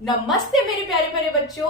नमस्ते मेरे प्यारे प्यारे बच्चों,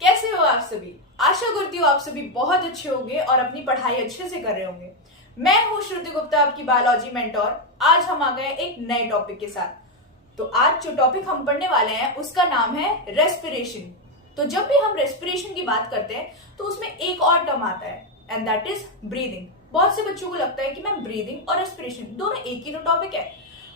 कैसे हो आप सभी। आशा करती हूँ आप सभी बहुत अच्छे होंगे और अपनी पढ़ाई अच्छे से कर रहे होंगे। मैं हूँ श्रुति गुप्ता, आपकी बायोलॉजी मेंटोर। आज हम आ गए एक नए टॉपिक के साथ। तो आज जो टॉपिक हम पढ़ने वाले हैं उसका नाम है रेस्पिरेशन। तो जब भी हम रेस्पिरेशन की बात करते हैं तो उसमें एक और टर्म आता है एंड दैट इज ब्रीदिंग। बहुत से बच्चों को लगता है कि मैम ब्रीदिंग और रेस्पिरेशन दोनों एक ही तो टॉपिक है,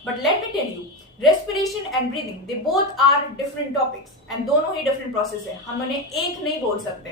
but let me tell you, respiration and breathing they both are different topics and दोनों ही डिफरेंट प्रोसेस है। हम उन्हें एक नहीं बोल सकते।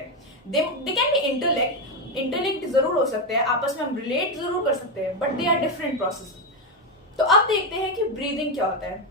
दे कैन बी इंटरलिंक्ड जरूर हो सकते हैं, आपस में हम रिलेट जरूर कर सकते हैं, but they are different process. तो अब देखते हैं कि ब्रीदिंग क्या होता है।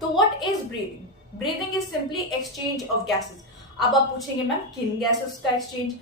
तो what is breathing? Breathing is simply exchange of gases. अब आप पूछेंगे मैम किन गैसेस का एक्सचेंज?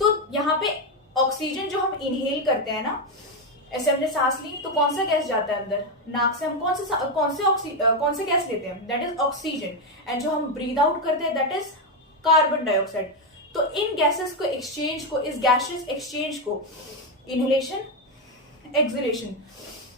तो यहाँ पे ऑक्सीजन जो हम इनहेल करते हैं ना, ऐसे हमने सांस ली तो कौन सा गैस जाता है अंदर? नाक से हम कौन से गैस लेते हैं? That is oxygen. एंड जो हम ब्रीद आउट करते हैं दैट इज कार्बन डाइऑक्साइड। तो इन गैसेस को एक्सचेंज को, इस गैसेस एक्सचेंज को इनहेलेशन, एक्सहेलेशन,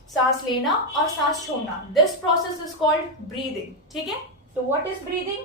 सांस लेना और सांस छोड़ना, this process is called breathing. ठीक है, तो what is breathing?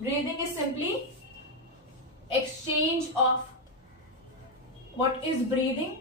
Breathing is simply exchange of, what is breathing?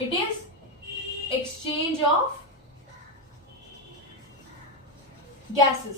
It is exchange of gases।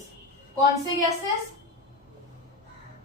कौन से गैसेस?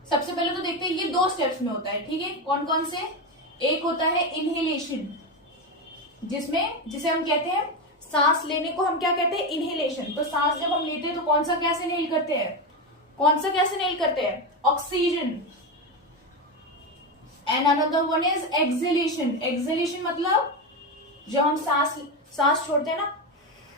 सबसे पहले तो देखते हैं ये दो स्टेप्स में होता है। ठीक है, कौन कौन से? एक होता है इनहेलेशन, जिसे हम कहते हैं, सांस लेने को हम क्या कहते हैं? इनहेलेशन। तो सांस जब हम लेते हैं तो कौन सा गैस इनहेल करते हैं? कौन सा गैस इनहेल करते हैं? Oxygen. And another one is exhalation. Exhalation मतलब जब हम सांस छोड़ते हैं ना,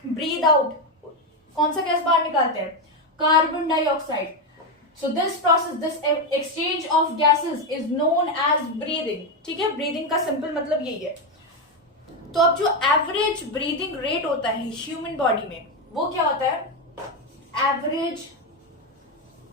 ब्रीद आउट, कौन सा गैस बाहर निकालते हैं? Carbon dioxide. So this process, this exchange of gases is known as breathing. ठीक है, ब्रीदिंग का सिंपल मतलब यही है। तो अब जो एवरेज ब्रीदिंग रेट होता है ह्यूमन बॉडी में, वो क्या होता है? एवरेज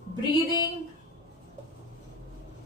ब्रीदिंग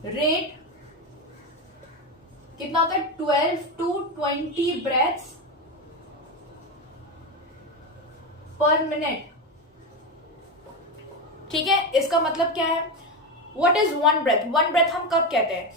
रेट कितना होता है? 12 to 20 ब्रेथ्स पर मिनट। ठीक है, इसका मतलब क्या है? What is one breath? One breath हम कब कहते हैं?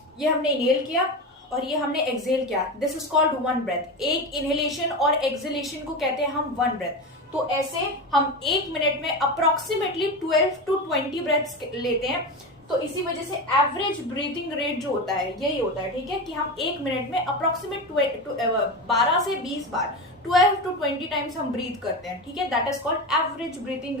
ये हमने इनहेल किया और ये हमने एक्सहेल किया, this is called one breath. एक इनहेलेशन और एक्सहेलेशन को कहते हैं हम वन ब्रेथ। तो ऐसे हम एक मिनट में अप्रोक्सीमेटली 12 to 20 ब्रेथ्स लेते हैं। तो इसी वजह से एवरेज ब्रीथिंग रेट जो होता है यही होता है। ठीक है, कि हम एक मिनट में अप्रोक्सीमेट 12 से 20 बार, 12 to 20 टाइम्स हम ब्रीथ करते हैं। ठीक है, that is called average breathing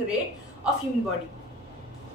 rate of human body.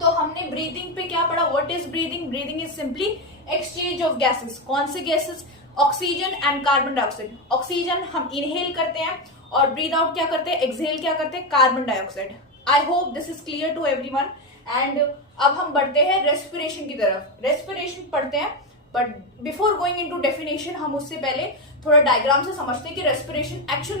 तो हमने ब्रीथिंग पे क्या पढ़ा? What is breathing? Breathing is simply exchange of gases. कौन से gases? Oxygen and carbon dioxide. Oxygen हम इनहेल करते हैं और ब्रीद आउट क्या करते हैं? एक्सहेल क्या करते हैं? Carbon dioxide. I hope this is clear to everyone. And अब हम बढ़ते हैं रेस्पिरेशन की तरफ। रेस्पिरेशन पढ़ते हैं, but before going into definition हम उससे पहले थोड़ा डायग्राम से समझते हैं कि रेस्पिरेशन एक्चुअल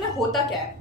में होता क्या है।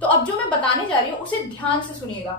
तो अब जो मैं बताने जा रही हूं उसे ध्यान से सुनिएगा।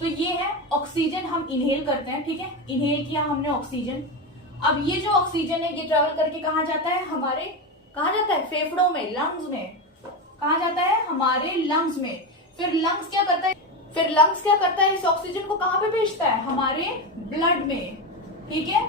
तो ये है ऑक्सीजन, हम इनहेल करते हैं। ठीक है, इनहेल किया हमने ऑक्सीजन। अब ये जो ऑक्सीजन है ये ट्रेवल करके कहाँ जाता है? हमारे, कहाँ जाता है? फेफड़ों में, लंग्स में। कहाँ जाता है? हमारे लंग्स में। फिर लंग्स क्या करता है? इस ऑक्सीजन को कहाँ पे भेजता है? हमारे ब्लड में। ठीक है,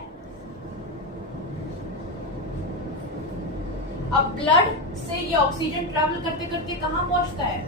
अब ब्लड से ये ऑक्सीजन ट्रेवल करते करते कहाँ पहुंचता है?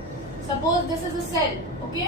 Suppose this is a cell. Okay,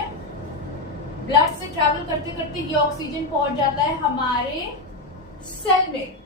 blood से ट्रेवल करते करते ये ऑक्सीजन पहुंच जाता है हमारे सेल में।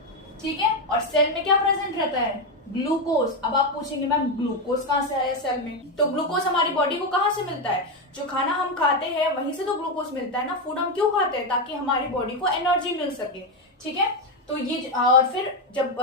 ठीक है, और सेल में क्या प्रेजेंट रहता है? ग्लूकोज। अब आप पूछेंगे मैम ग्लूकोज कहाँ से आया सेल में? तो ग्लूकोज हमारी बॉडी को कहाँ से मिलता है? जो खाना हम खाते हैं वहीं से तो ग्लूकोज मिलता है ना। फूड हम क्यों खाते हैं? ताकि हमारी बॉडी को एनर्जी मिल सके। ठीक है, तो ये, और फिर जब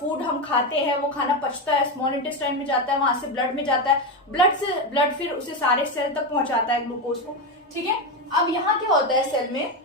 फूड हम खाते हैं वो खाना पचता है, स्मॉल इंटेस्टाइन में जाता है, वहां से ब्लड में जाता है, ब्लड फिर उसे सारे सेल तक पहुंचाता है ग्लूकोज को। ठीक है, अब यहाँ क्या होता है सेल में?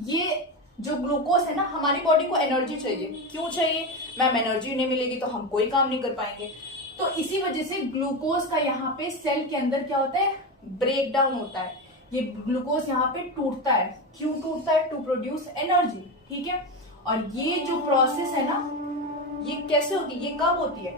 ये जो ग्लूकोज है ना, हमारी बॉडी को एनर्जी चाहिए। क्यों चाहिए? मैम एनर्जी नहीं मिलेगी तो हम कोई काम नहीं कर पाएंगे। तो इसी वजह से ग्लूकोज का यहाँ पे सेल के अंदर क्या होता है? ब्रेक डाउन होता है। ये ग्लूकोज यहाँ पे टूटता है। क्यों टूटता है? टू प्रोड्यूस एनर्जी, ठीक है। और ये जो प्रोसेस है ना, ये कैसे होती है, ये कब होती है?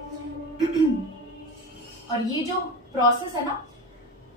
और ये जो प्रोसेस है ना,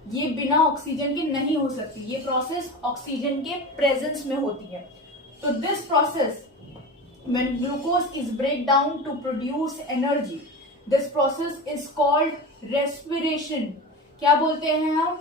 ये बिना ऑक्सीजन के नहीं हो सकती। ये प्रोसेस ऑक्सीजन के प्रेजेंस में होती है। तो this process when glucose is break down to produce energy, this process is called respiration। क्या बोलते हैं हम?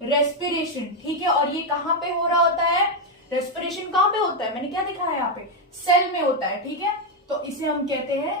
रेस्पिरेशन, ठीक है। और ये कहां पे हो रहा होता है? रेस्पिरेशन कहां पे होता है? मैंने क्या दिखाया यहाँ पे? सेल में होता है, ठीक है। तो इसे हम कहते हैं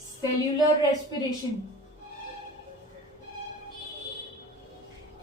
सेल्यूलर रेस्पिरेशन,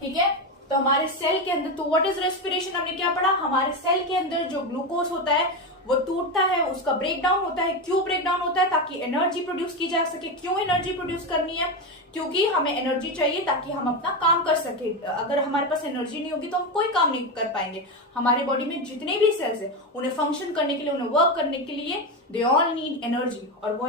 ठीक है। तो हमारे सेल के अंदर, तो व्हाट इज रेस्पिरेशन? हमने क्या पढ़ा? हमारे सेल के अंदर जो ग्लूकोज होता है वो टूटता है, उसका ब्रेक डाउन होता है। क्यों ब्रेक डाउन होता है? ताकि एनर्जी प्रोड्यूस की जा सके। क्यों एनर्जी प्रोड्यूस करनी है? क्योंकि हमें एनर्जी चाहिए ताकि हम अपना काम कर सके। अगर हमारे पास एनर्जी नहीं होगी तो हम कोई काम नहीं कर पाएंगे। हमारे बॉडी में जितने भी सेल्स है, उन्हें फंक्शन करने के लिए, उन्हें वर्क करने के लिए दे ऑल नीड एनर्जी। और वो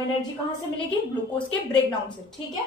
एनर्जी कहां से मिलेगी? ग्लूकोज के ब्रेक डाउन से, ठीक है।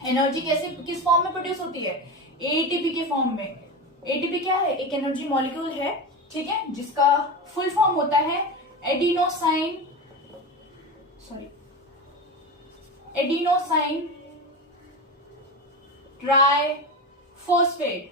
एनर्जी कैसे, किस फॉर्म में प्रोड्यूस होती है? एटीपी के फॉर्म में। एटीपी क्या है? एक एनर्जी मॉलिक्यूल है, ठीक है, जिसका फुल फॉर्म होता है एडिनोसाइन ट्राइफॉस्फेट।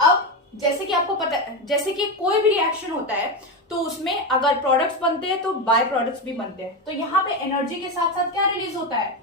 अब जैसे कि आपको पता है, जैसे कि कोई भी रिएक्शन होता है तो उसमें अगर प्रोडक्ट्स बनते हैं तो बाय प्रोडक्ट्स भी बनते हैं। तो यहाँ पे एनर्जी के साथ साथ क्या रिलीज होता है?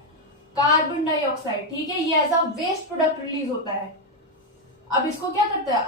कार्बन डाइऑक्साइड, ठीक है। ये as a waste product release होता है। अब इसको क्या करता है?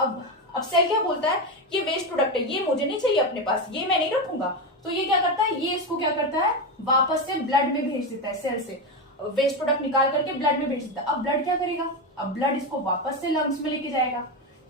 अब सेल क्या बोलता है? ये वेस्ट प्रोडक्ट है, ये मुझे नहीं चाहिए अपने पास, ये मैं नहीं रखूंगा। तो ये क्या करता है? ये इसको क्या करता है? वापस से ब्लड में भेज देता है। सेल से वेस्ट प्रोडक्ट निकाल करके ब्लड में भेज देता है। अब ब्लड क्या करेगा? अब ब्लड इसको वापस से लंग्स में लेके जाएगा,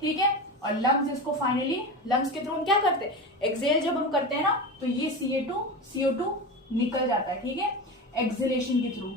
ठीक है। और लंग्स इसको फाइनली, लंग्स के थ्रू हम क्या करते हैं? एक्सेल जब हम करते हैं ना, तो ये CO2 निकल जाता है, ठीक है, एक्सेलेशन के थ्रू।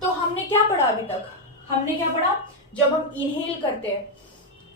तो हमने क्या पढ़ा अभी तक? हमने क्या पढ़ा? जब हम इनहेल करते हैं,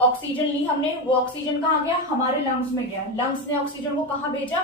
ऑक्सीजन ली हमने, वो ऑक्सीजन कहाँ गया? हमारे लंग्स में गया। लंग्स ने ऑक्सीजन को कहाँ भेजा?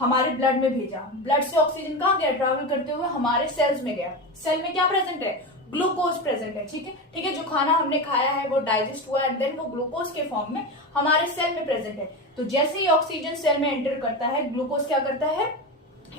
हमारे ब्लड में भेजा। ब्लड से ऑक्सीजन कहाँ गया? ट्रैवल करते हुए हमारे सेल्स में गया। सेल में क्या प्रेजेंट है? ग्लूकोज प्रेजेंट है, ठीक है, ठीक है। जो खाना हमने खाया है वो डाइजेस्ट हुआ एंड देन वो ग्लूकोज के फॉर्म में हमारे सेल में प्रेजेंट है। तो जैसे ही ऑक्सीजन सेल में एंटर करता है, ग्लूकोज क्या करता है?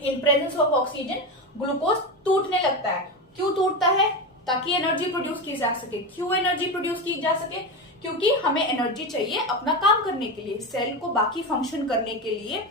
In presence of oxygen glucose टूटने लगता है। क्यों टूटता है? ताकि एनर्जी प्रोड्यूस की जा सके। क्यों एनर्जी प्रोड्यूस की जा सके? क्योंकि हमें एनर्जी चाहिए अपना काम करने के लिए, सेल को बाकी फंक्शन करने के लिए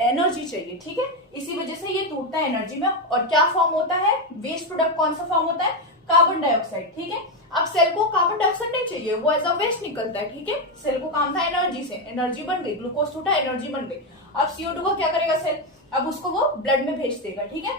एनर्जी चाहिए, ठीक है। इसी वजह से ये टूटता है एनर्जी में। और क्या फॉर्म होता है? वेस्ट प्रोडक्ट कौन सा फॉर्म होता है? कार्बन डाइऑक्साइड, ठीक है। अब सेल को कार्बन डाइऑक्साइड नहीं चाहिए, वो एज अ वेस्ट निकलता है, ठीक है। सेल को काम था एनर्जी से, एनर्जी बन गई, ग्लूकोज टूटा, एनर्जी बन गई। अब CO2 को क्या करेगा सेल? अब उसको वो ब्लड में भेज देगा, ठीक है।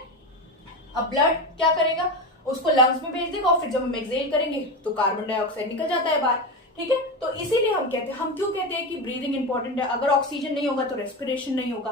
अब ब्लड क्या करेगा? उसको लंग्स में भेज देगा और फिर जब हम एक्सेल करेंगे तो कार्बन डाइऑक्साइड निकल जाता है बाहर, ठीक है। तो इसीलिए हम कहते हैं, हम क्यों कहते हैं कि ब्रीदिंग इंपॉर्टेंट है? अगर ऑक्सीजन नहीं होगा तो रेस्पिरेशन नहीं होगा।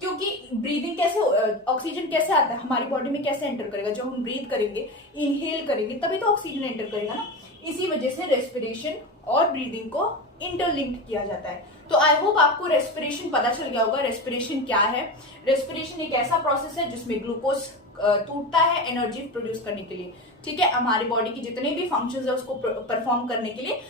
क्योंकि ब्रीदिंग कैसे, ऑक्सीजन कैसे आता है हमारी बॉडी में, कैसे एंटर करेगा? जब हम ब्रीथ करेंगे, इनहेल करेंगे, तभी तो ऑक्सीजन एंटर करेगा ना। इसी वजह से रेस्पिरेशन और ब्रीदिंग को इंटरलिंक्ड किया जाता है। तो आई होप आपको रेस्पिरेशन पता चल गया होगा। रेस्पिरेशन क्या है? रेस्पिरेशन एक ऐसा प्रोसेस है जिसमें ग्लूकोज टूटता है एनर्जी प्रोड्यूस करने के लिए, ठीक है। हमारी बॉडी की जितने भी फंक्शंस है उसको परफॉर्म करने के लिए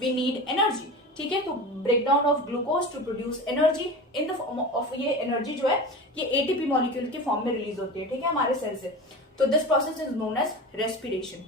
वी नीड एनर्जी, ठीक है। तो breakdown of glucose to produce energy in the form of, ये एनर्जी जो है ये एटीपी मॉलिक्यूल के फॉर्म में रिलीज होती है, ठीक है, हमारे सेल से। तो this process is known as respiration.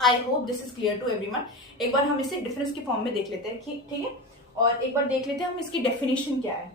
I hope this is clear to everyone. एक बार हम इसे डिफरेंस के फॉर्म में देख लेते हैं, ठीक है। और एक बार देख लेते हैं हम इसकी डेफिनेशन क्या है।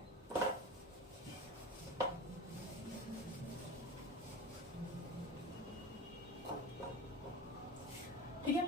ठीक है,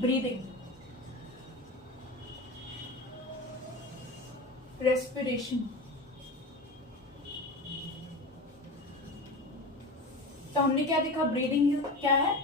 ब्रीदिंग, रेस्पिरेशन। तो हमने क्या देखा? ब्रीदिंग क्या है?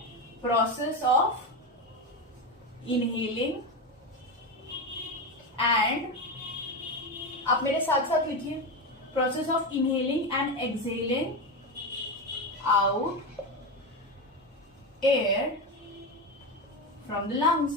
प्रोसेस ऑफ इनहेलिंग एंड, आप मेरे साथ साथ लिखिए, process of inhaling and exhaling out air from the lungs.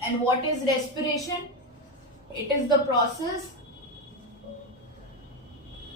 And what is respiration? It is the process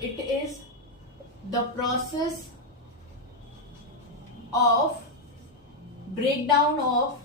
It is the process of breakdown of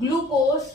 glucose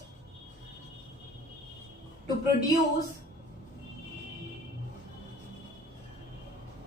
to produce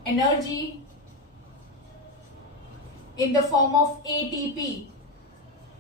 energy in the form of ATP.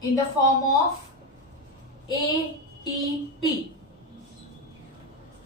In the form of ATP.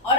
और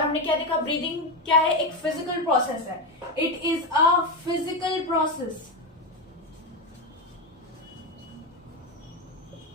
हमने क्या देखा? Breathing क्या है? एक physical process है. It is a physical process.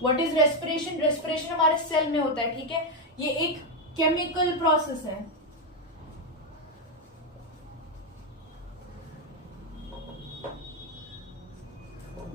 What is respiration? Respiration हमारे cell में होता है, ठीक है. ये एक केमिकल प्रोसेस है.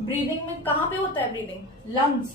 ब्रीदिंग में कहां पे होता है? ब्रीदिंग लंग्स,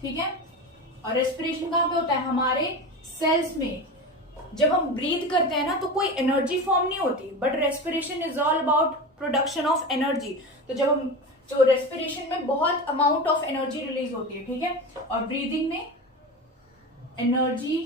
ठीक है. और रेस्पिरेशन कहां पे होता है? हमारे सेल्स में. जब हम ब्रीथ करते हैं ना तो कोई एनर्जी फॉर्म नहीं होती, but respiration is all about production of energy. तो रेस्पिरेशन में बहुत अमाउंट ऑफ एनर्जी रिलीज होती है, ठीक है. और ब्रीदिंग में एनर्जी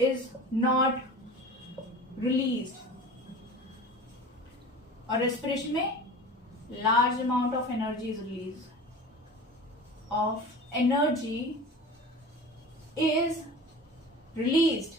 इज नॉट रिलीज. और रेस्पिरेशन में large amount of energy is released.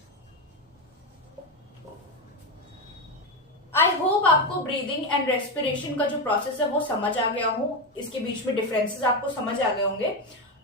I hope आपको ब्रीदिंग एंड रेस्पिरेशन का जो प्रोसेस है वो समझ आ गया हो. इसके बीच में डिफरेंसेस आपको समझ आ गए होंगे.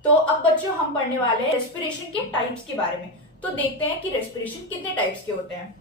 तो अब बच्चों हम पढ़ने वाले हैं रेस्पिरेशन के टाइप्स के बारे में. तो देखते हैं कि रेस्पिरेशन कितने टाइप्स के होते हैं.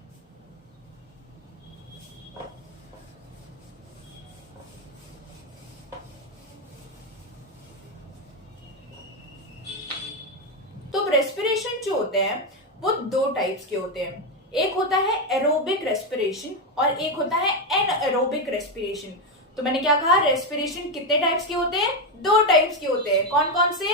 तो रेस्पिरेशन जो होते हैं वो दो टाइप्स के होते हैं. एक होता है एरोबिक रेस्पिरेशन और एक होता है एनएरोबिक रेस्पिरेशन. तो मैंने क्या कहा? रेस्पिरेशन कितने टाइप्स के होते हैं? दो टाइप्स के होते हैं. कौन कौन से?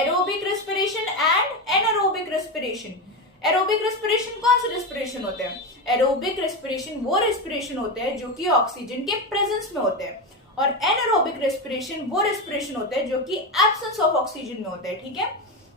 Aerobic respiration and anaerobic respiration. Aerobic respiration कौन से रेस्पिरेशन होते हैं? एरोबिक रेस्पिरेशन वो रेस्पिरेशन होते हैं जो कि ऑक्सीजन के प्रेजेंस में होते हैं. और एनएरोबिक रेस्पिरेशन वो रेस्पिरेशन होते हैं जो कि एब्सेंस ऑफ ऑक्सीजन में होते हैं, ठीक है.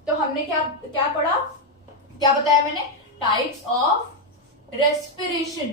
तो हमने क्या पढ़ा? क्या बताया मैंने? Types of respiration.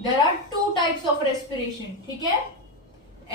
There are two types of respiration, ठीक है.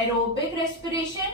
Aerobic respiration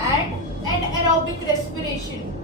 and anaerobic respiration.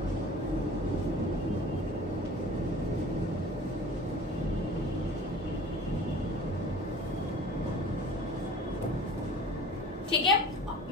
ठीक है.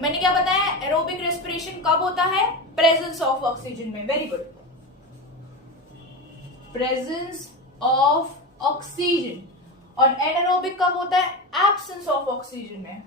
मैंने क्या बताया? एरोबिक रेस्पिरेशन कब होता है? प्रेजेंस ऑफ ऑक्सीजन में. Very good. Presence of oxygen. और एनारोबिक कब होता है? एब्सेंस ऑफ ऑक्सीजन में.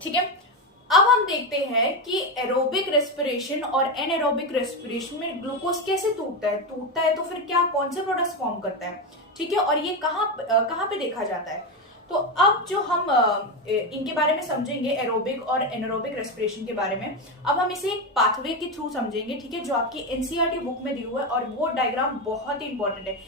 ठीक है. अब हम देखते हैं कि एरोबिक रेस्पिरेशन और एनएरोबिक रेस्पिरेशन में ग्लूकोज कैसे टूटता है तो फिर क्या कौन से प्रोडक्ट्स फॉर्म करता है, ठीक है. और ये कहाँ पे देखा जाता है. तो अब जो हम इनके बारे में समझेंगे, एरोबिक और एनएरोबिक रेस्पिरेशन के बारे में, अब हम इसे एक पाथवे के थ्रू समझेंगे, ठीक है, जो आपकी एनसीईआरटी बुक में दी हुआ है. और वो डायग्राम बहुत ही इंपॉर्टेंट है.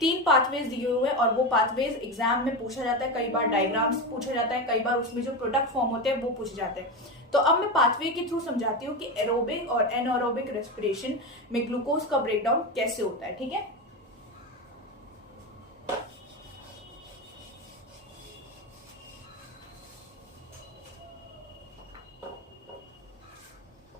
3 पाथवेज दिए हुए हैं और वो पाथवेज एग्जाम में पूछा जाता है. कई बार डायग्राम्स पूछा जाता है, कई बार उसमें जो प्रोडक्ट फॉर्म होते हैं वो पूछे जाते हैं. तो अब मैं पाथवे के थ्रू समझाती हूँ कि एरोबिक और एनएरोबिक रेस्पिरेशन में ग्लूकोज का ब्रेकडाउन कैसे होता है, ठीक है.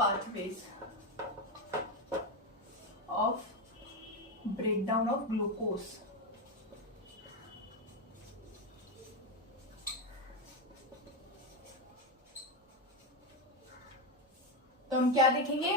pathways of breakdown of glucose. तो हम क्या देखेंगे?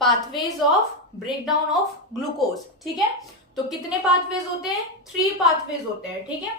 Pathways of breakdown of glucose, ठीक है. तो कितने पाथवेज होते हैं? 3 पाथवेज होते हैं, ठीक है.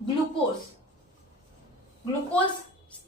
ग्लूकोज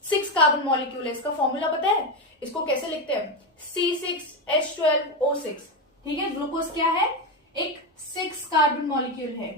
6 कार्बन मॉलिक्यूल है. इसका फॉर्मूला पता है? इसको कैसे लिखते हैं? C6H12O6, ठीक है. ग्लूकोज क्या है? एक 6 कार्बन मॉलिक्यूल है.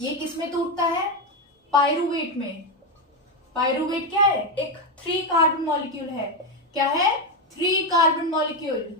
ये किस में टूटता है? पायरूवेट में. पायरुवेट क्या है? एक 3 कार्बन मॉलिक्यूल है। क्या है? 3 कार्बन मॉलिक्यूल।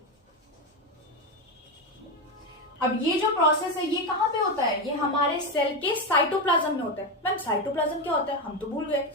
अब ये जो प्रोसेस है ये कहां पे होता है? ये हमारे सेल के साइटोप्लाज्म में होता है। मैम साइटोप्लाज्म क्या होता है? हम तो भूल गए।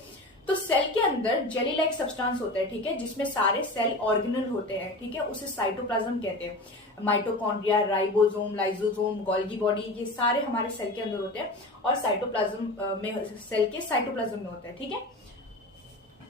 तो सेल के अंदर जेली लाइक सब्सटेंस होता है, ठीक है, जिसमें सारे सेल ऑर्गेनल होते हैं, ठीक है, उसे साइटोप्लाज्म कहते हैं। Mitochondria, ribosome, lysosome, Golgi body, ये सारे हमारे सेल के अंदर होते हैं और साइटोप्लाज्म में, सेल के साइटोप्लाज्म में होता है, ठीक है।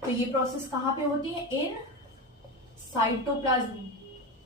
तो ये प्रोसेस कहां पे होती है? इन साइटोप्लाज्म,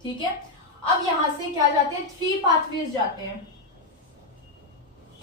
ठीक है। अब यहां से क्या जाते हैं? 3 पाथवेज जाते हैं,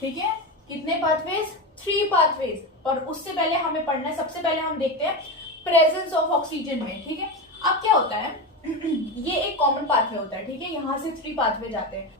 ठीक है। कितने पाथवेज? 3 पाथवेज। और उससे पहले हमें पढ़ना है, सबसे पहले हम देखते हैं प्रेजेंस ऑफ ऑक्सीजन में, ठीक है। अब क्या होता है ये एक कॉमन पाथवे होता है, ठीक है, यहां से 3 पाथवे जाते हैं।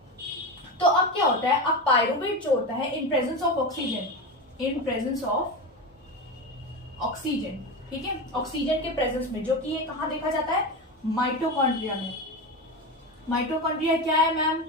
तो अब क्या होता है? अब पायरुवेट जो होता है in presence of oxygen, in presence of oxygen, ठीक है, ऑक्सीजन के प्रेजेंस में, जो कि ये कहां देखा जाता है? माइटोकॉन्ड्रिया में। माइटोकॉन्ड्रिया क्या है मैम?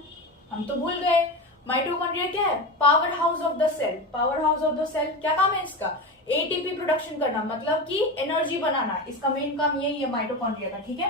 हम तो भूल गए। माइटोकॉन्ड्रिया क्या है? Power house of the cell. Power house of the cell क्या काम है इसका? एटीपी प्रोडक्शन करना, मतलब कि एनर्जी बनाना, इसका मेन काम यही है माइटोकॉन्ड्रिया का, ठीक है।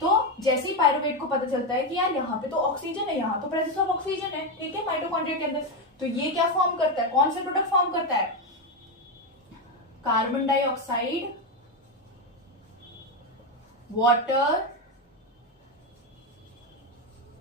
तो जैसे ही पायरुवेट को पता चलता है कि यार यहाँ पे तो ऑक्सीजन है, यहाँ तो प्रेजेंस ऑफ ऑक्सीजन है, ठीक है, माइटोकॉन्ड्रिया के अंदर, तो ये क्या फॉर्म करता है? कौन से प्रोडक्ट फॉर्म करता है? Carbon dioxide, water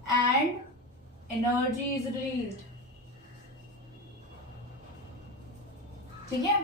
and energy is released, ठीक है।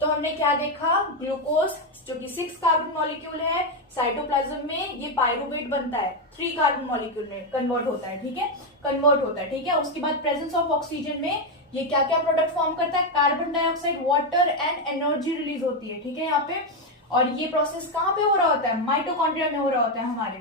तो हमने क्या देखा? ग्लूकोज जो कि 6 कार्बन मॉलिक्यूल है, साइटोप्लाज्म में ये पायरुवेट बनता है, 3 कार्बन मॉलिक्यूल में कन्वर्ट होता है, ठीक है, कन्वर्ट होता है, ठीक है। उसके बाद प्रेजेंस ऑफ ऑक्सीजन में ये क्या क्या प्रोडक्ट फॉर्म करता है? Carbon dioxide, water and energy release होती है, ठीक है, यहाँ पे। और ये प्रोसेस कहां पे हो रहा होता है? माइटोकॉन्ड्रिया में हो रहा होता है हमारे।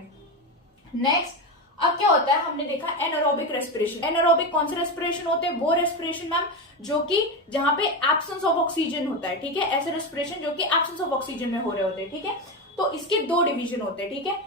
नेक्स्ट, अब क्या होता है? हमने देखा एनारोबिक रेस्पिरेशन। एनारोबिक कौन से रेस्पिरेशन होते हैं? वो रेस्पिरेशन मैम जो कि जहां पे एब्सेंस ऑफ ऑक्सीजन होता है, ठीक है, ऐसे रेस्पिरेशन जो कि एब्सेंस ऑफ ऑक्सीजन में हो रहे होते हैं, ठीक है। तो इसके 2 डिवीजन होते हैं, ठीक है।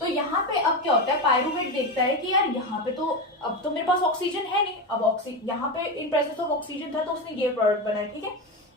तो यहाँ पे अब क्या होता है? पायरुवेट देखता है कि यार यहाँ पे तो अब तो मेरे पास ऑक्सीजन है नहीं, अब यहाँ पे इन प्रेजेंस ऑफ ऑक्सीजन था तो उसने ये प्रोडक्ट बनाया, ठीक है।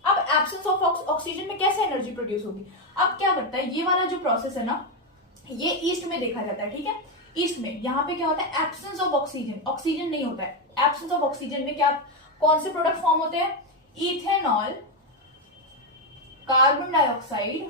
अब एब्सेंस ऑफ ऑक्सीजन में कैसे एनर्जी प्रोड्यूस होगी? अब क्या करता है? ये वाला जो प्रोसेस है ना, ये ईस्ट में देखा जाता है, ठीक है। ईस्ट में यहाँ पे क्या होता है? एब्सेंस ऑफ ऑक्सीजन, ऑक्सीजन नहीं होता है। एब्सेंस ऑफ ऑक्सीजन में क्या, कौन से प्रोडक्ट फॉर्म होते हैं? Ethanol, carbon dioxide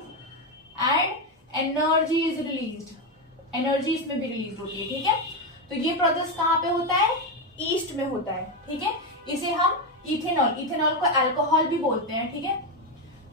and energy is released, energy इसमें भी रिलीज होती है, ठीक है। तो ये प्रोसेस कहां पे होता है? ईस्ट में होता है, ठीक है। इसे हम इथेनॉल, इथेनॉल को अल्कोहल भी बोलते हैं, ठीक है।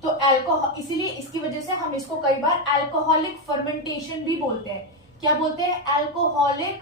तो अल्कोहल, इसीलिए इसकी वजह से हम इसको कई बार अल्कोहलिक फर्मेंटेशन भी बोलते हैं। क्या बोलते हैं? अल्कोहलिक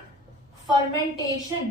फर्मेंटेशन,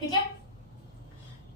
ठीक है।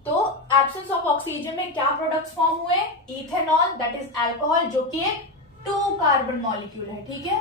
तो एब्सेंस ऑफ ऑक्सीजन में क्या प्रोडक्ट्स फॉर्म हुए? इथेनॉल, दैट इज अल्कोहल, जो कि एक 2 कार्बन मॉलिक्यूल है, ठीक है,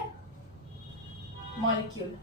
मॉलिक्यूल।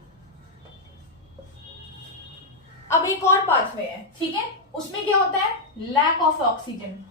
अब एक और पाथवे है, ठीक है, उसमें क्या होता है? Lack of oxygen.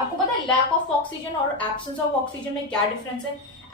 आपको पता है लैक ऑफ ऑक्सीजन और एब्सेंस ऑफ ऑक्सीजन में क्या डिफरेंस है?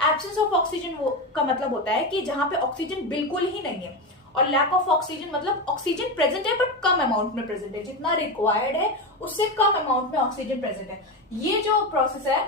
एब्सेंस ऑफ ऑक्सीजन का मतलब होता है कि जहां पे ऑक्सीजन बिल्कुल ही नहीं है, और लैक ऑफ ऑक्सीजन मतलब ऑक्सीजन प्रेजेंट है बट कम अमाउंट में प्रेजेंट है, जितना रिक्वायर्ड है उससे कम अमाउंट में ऑक्सीजन प्रेजेंट है। ये जो प्रोसेस है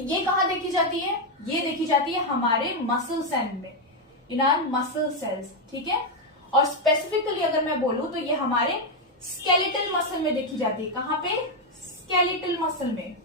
ये कहां देखी जाती है? ये देखी जाती है हमारे मसल सेल में, इन आर मसल सेल्स, ठीक है। और स्पेसिफिकली अगर मैं बोलूं तो ये हमारे स्केलेटल मसल में देखी जाती है। कहां पे? स्केलेटल मसल में।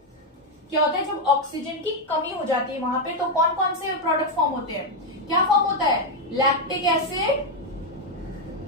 क्या होता है? जब ऑक्सीजन की कमी हो जाती है वहां पे तो कौन कौन से प्रोडक्ट फॉर्म होते हैं? क्या फॉर्म होता है? लैक्टिक एसिड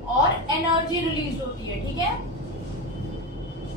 और एनर्जी रिलीज होती है, ठीक है,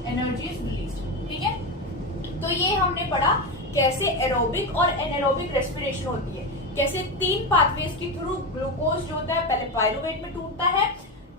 एनर्जी इज रिलीज, ठीक है। तो ये हमने पढ़ा कैसे एरोबिक और एनारोबिक रेस्पिरेशन होती है, कैसे 3 पाथवेज के थ्रू ग्लूकोज जो होता है पहले पायरुवेट में टूटता है,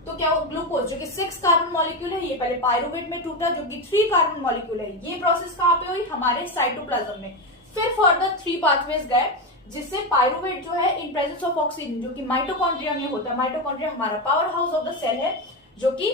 तो क्या ग्लूकोज जो कि 6 कार्बन मॉलिक्यूल है ये पहले पायरुवेट में टूटा जो कि 3 कार्बन मॉलिक्यूल है। ये प्रोसेस कहां पे हुई? हमारे साइटोप्लाज्म में। फिर फर्दर 3 पाथवेज गए जिससे पायरुवेट जो है इन प्रेजेंस ऑफ ऑक्सीजन जो कि माइटोकॉन्ड्रिया में होता है, माइटोकॉन्ड्रिया हमारा power house of the cell है जो कि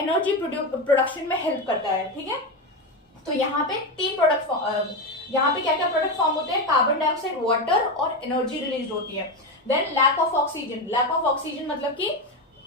एनर्जी प्रोडक्शन में हेल्प करता है, ठीक है। तो यहाँ पे 3 प्रोडक्ट, यहाँ पे क्या क्या प्रोडक्ट फॉर्म होते हैं? कार्बन डाइऑक्साइड, वाटर और एनर्जी रिलीज होती है। Then lack of oxygen, lack of oxygen मतलब कि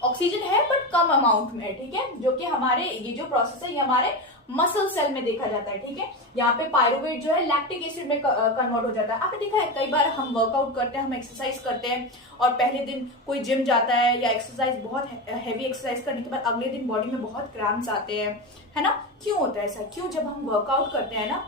ऑक्सीजन है बट कम अमाउंट में, ठीक है, जो कि हमारे ये जो प्रोसेस है ये हमारे मसल सेल में देखा जाता है, ठीक है। यहाँ पे पायरुवेट जो है लैक्टिक एसिड में कन्वर्ट हो जाता है। आपने देखा है कई बार हम वर्कआउट करते हैं, हम एक्सरसाइज करते हैं और पहले दिन कोई जिम जाता है या एक्सरसाइज बहुत हैवी एक्सरसाइज करने के बाद अगले दिन बॉडी में बहुत क्रैम्प्स आते हैं, है ना। क्यों होता है ऐसा? क्यों? जब हम वर्कआउट करते हैं ना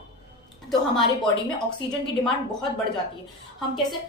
तो हमारी बॉडी में ऑक्सीजन की डिमांड बहुत बढ़ जाती है। हम कैसे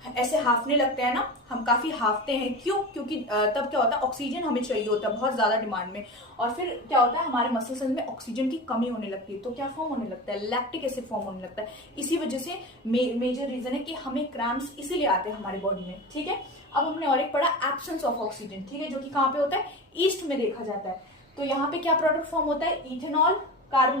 ऐसे हाफने लगते हैं ना, हम काफी हाफते हैं। क्यों? क्योंकि तब क्या होता है, ऑक्सीजन हमें चाहिए होता है बहुत ज्यादा डिमांड में, और फिर क्या होता है हमारे मसल सेल में ऑक्सीजन की कमी होने लगती है। तो क्या फॉर्म होने लगता है? लैक्टिक एसिड फॉर्म होने लगता है। इसी वजह से मेजर रीजन है कि हमें क्रैम्प्स इसीलिए आते हैं हमारी बॉडी में, ठीक है। अब हमने और एक पढ़ा एब्सेंस ऑफ ऑक्सीजन, ठीक है, जो कि कहाँ पे होता है? ईस्ट में देखा जाता है। तो यहाँ पे क्या प्रोडक्ट फॉर्म होता है? इथेनॉल, कार्बन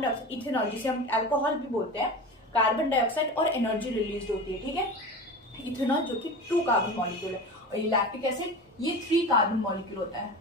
डाइऑक्साइड, इथेनॉल जिसे हम अल्कोहल भी बोलते हैं, कार्बन डाइऑक्साइड और एनर्जी रिलीज होती है, ठीक है। इथेनॉल जो कि 2 कार्बन मॉलिक्यूल है और ये लैक्टिक एसिड ये 3 कार्बन मॉलिक्यूल होता है,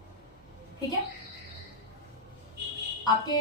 ठीक है। आपके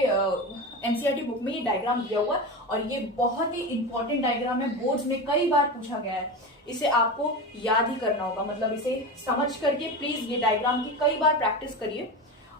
एनसीईआरटी बुक में ये डायग्राम दिया हुआ है और ये बहुत ही इंपॉर्टेंट डायग्राम है, बोर्ड्स में कई बार पूछा गया है। इसे आपको याद ही करना होगा, मतलब इसे समझ करके प्लीज ये डायग्राम की कई बार प्रैक्टिस करिए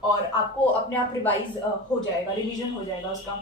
और आपको अपने आप रिवाइज हो जाएगा, रिवीजन हो जाएगा उसका।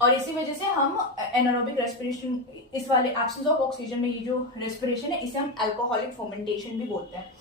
और इसी वजह से हम एनारोबिक रेस्पिरेशन, इस वाले एब्सेंस ऑफ ऑक्सीजन में ये जो रेस्पिरेशन है इसे हम अल्कोहलिक फर्मेंटेशन भी बोलते हैं।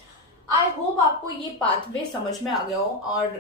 आई होप आपको ये पाथवे समझ में आ गया हो और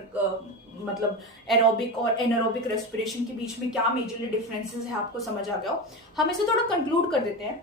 मतलब एरोबिक और एनारोबिक रेस्पिरेशन के बीच में क्या मेजरली डिफरेंसेस है आपको समझ आ गया हो। हम इसे थोड़ा कंक्लूड कर देते हैं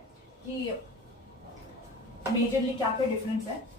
कि मेजरली क्या क्या डिफरेंस है।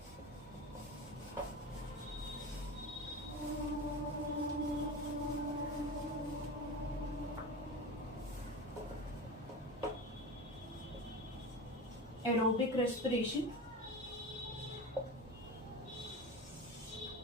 एरोबिक रेस्पिरेशन,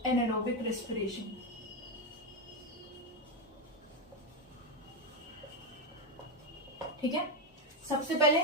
एनारोबिक रेस्पिरेशन, ठीक है। सबसे पहले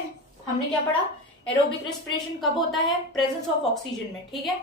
हमने क्या पढ़ा? एरोबिक रेस्पिरेशन कब होता है? प्रेजेंस ऑफ ऑक्सीजन में, ठीक है।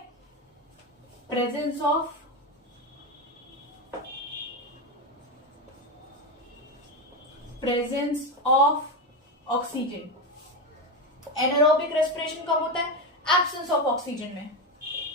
Presence of oxygen. Anaerobic respiration कब होता है? एब्सेंस ऑफ ऑक्सीजन में,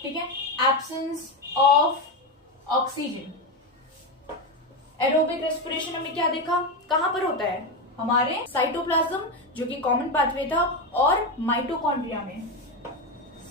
ठीक है, absence of oxygen. Aerobic respiration हमने क्या देखा? कहां पर होता है? हमारे साइटोप्लाज्म जो कि कॉमन पाथवे था और माइटोकॉन्ड्रिया में,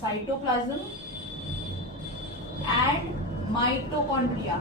साइटोप्लाज्म एंड माइटोकॉन्ड्रिया।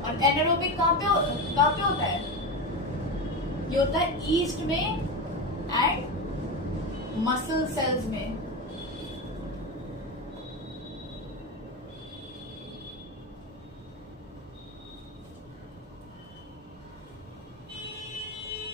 और एनारोबिक कहां पे होता है? ये होता है ईस्ट में एंड मसल सेल्स में।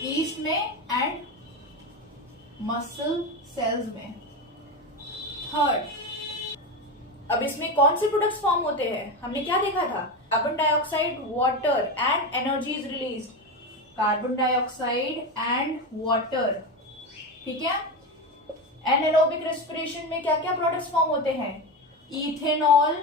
ईस्ट में एंड मसल सेल्स में। थर्ड, अब इसमें कौन से प्रोडक्ट्स फॉर्म होते हैं? हमने क्या देखा था? Carbon dioxide, water and energy is release. Carbon dioxide and water, ठीक है। एनारोबिक रेस्पिरेशन में क्या क्या प्रोडक्ट्स फॉर्म होते हैं? Ethanol,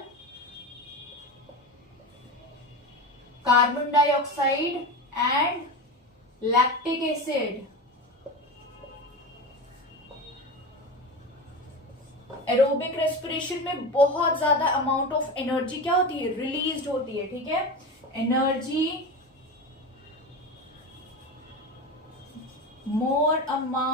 carbon dioxide and lactic acid. Aerobic respiration में बहुत ज्यादा अमाउंट ऑफ एनर्जी क्या होती है? रिलीज होती है, ठीक है। Energy,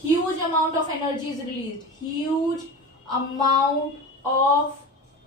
huge amount of energy is released. Huge amount of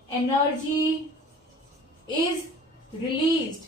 energy is released.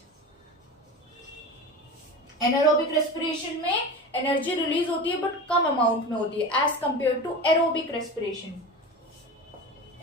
Anaerobic respiration में एनर्जी रिलीज होती है बट कम अमाउंट में होती है as compare to aerobic respiration.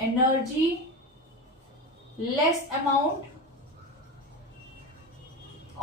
Energy less amount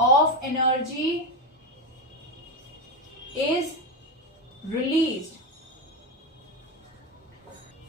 of energy is released.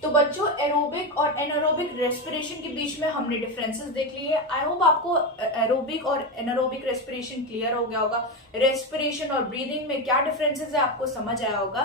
तो बच्चों aerobic और एनारोबिक रेस्पिरेशन के बीच में हमने डिफरेंसेस देख लिए। आई होप आपको एरोबिक और एनारोबिक रेस्पिरेशन क्लियर हो गया होगा। रेस्पिरेशन और ब्रीदिंग में क्या डिफरेंसेस है आपको समझ आया होगा।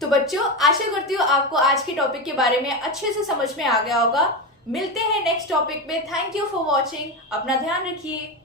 तो बच्चों आशा करती हूँ आपको आज के टॉपिक के बारे में अच्छे से समझ में आ गया होगा। मिलते हैं नेक्स्ट टॉपिक में। Thank you for watching. अपना ध्यान रखिए।